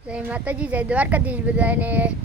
જય માતાજી, જય દ્વારકાધીશ બધાને।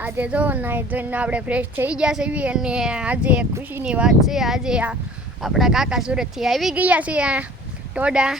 આજે જો નાઈ ધોઈને આપણે ફ્રેશ થઈ ગયા છે અને આજે એક ખુશીની વાત છે। આજે આપણા કાકા સુરતથી આવી ગયા છે આ ટોડા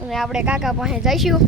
અને આપણે કાકા પાસે જઈશું।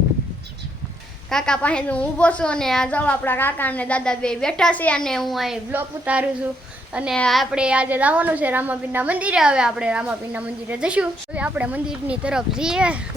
કાકા પાસે હું ઊભો છું અને આ જાવ આપણા કાકા અને દાદા બે બેઠા છે અને હું અહીં બ્લોક ઉતારું છું અને આપણે આજે જવાનું છે રામાપીરના મંદિરે। હવે આપણે રામાપીરના મંદિરે જઈશું। હવે આપણે મંદિરની તરફ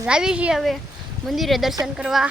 જાવી છીએ। હવે મંદિરે દર્શન કરવા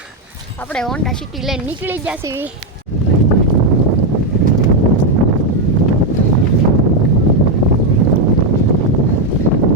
આપણે હોન્ડા સિટી લઈને નીકળી ગયા છીએ।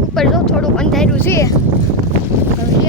ઉપર જો થોડુંક અંધારું છે,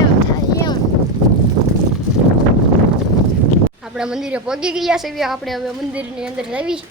એમ થાય એમ। આપણે મંદિરે પહોંચી ગયા છીએ। આપણે હવે મંદિરની અંદર જાવી।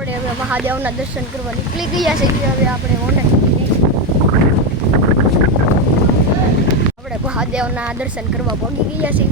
આપણે હવે મહાદેવના દર્શન કરવા નીકળી ગયા છે। હવે આપણે હોન્ડા આપણે મહાદેવના દર્શન કરવા પહોંચી ગયા છે।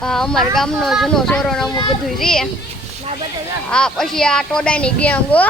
હા, અમારા ગામનો જૂનો સોરો નામું બધું છે। હા, પછી આ ટોડાની ગેંગ હો।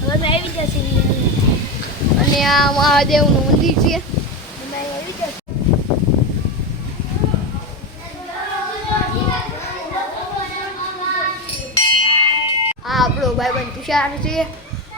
હવે આવી જશે અને આ મહાદેવનું મંદિર છે। આ આપણો ભાઈબંધ તુષાર છે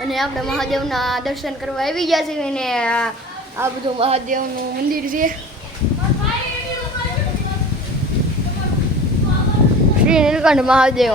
અને આપણે મહાદેવના દર્શન કરવા આવી ગયા છે અને આ બધું મહાદેવનું મંદિર છે। શ્રી નીલકંઠ મહાદેવ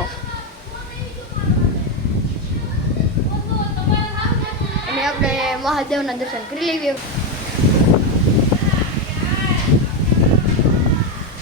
અને આપણે મહાદેવના દર્શન કરી લઈએ।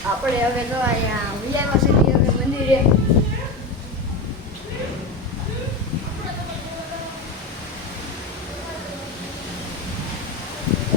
આપણે હવે તો અહીંયા વિજયમાં સુધી હવે મંદિરે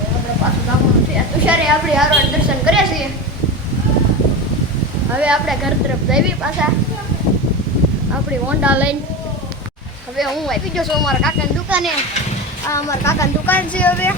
આપણે પાછું જવાનું છે। તુષારે આપણે હારો દર્શન કર્યા છીએ। હવે આપણે ઘર તરફ જઈએ પાછા આપણી હોન્ડા લઈને। હવે હું આવી ગયો છું અમારા કાકાની દુકાને। આ અમારા કાકાની દુકાન છે। હવે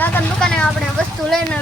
કાકાની દુકાને આપણે વસ્તુ લઈને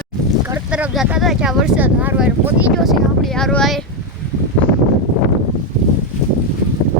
ઘર તરફ જતા હતા કે આ વરસાદ હારો પહોંચી ગયો છે આપણી હારો આવે।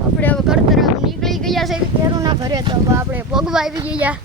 આપણે હવે ઘર તરફ નીકળી ગયા છે કેરુના ઘરે। તો આપણે ભોગવા આવી ગયા।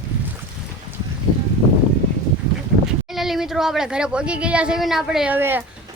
ફાઇનલી મિત્રો આપણે ઘરે પહોંચી ગયા છે ને આપણે હવે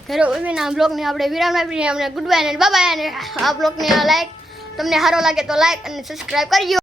ઘરે ઉભીને આ બ્લોગને આપણે વિરામ આપીને અમને ગુડ બાય અને બાય બાય। અને આ બ્લોગને લાઈક તમને સારો લાગે તો લાઈક અને સબસ્ક્રાઈબ કરજો।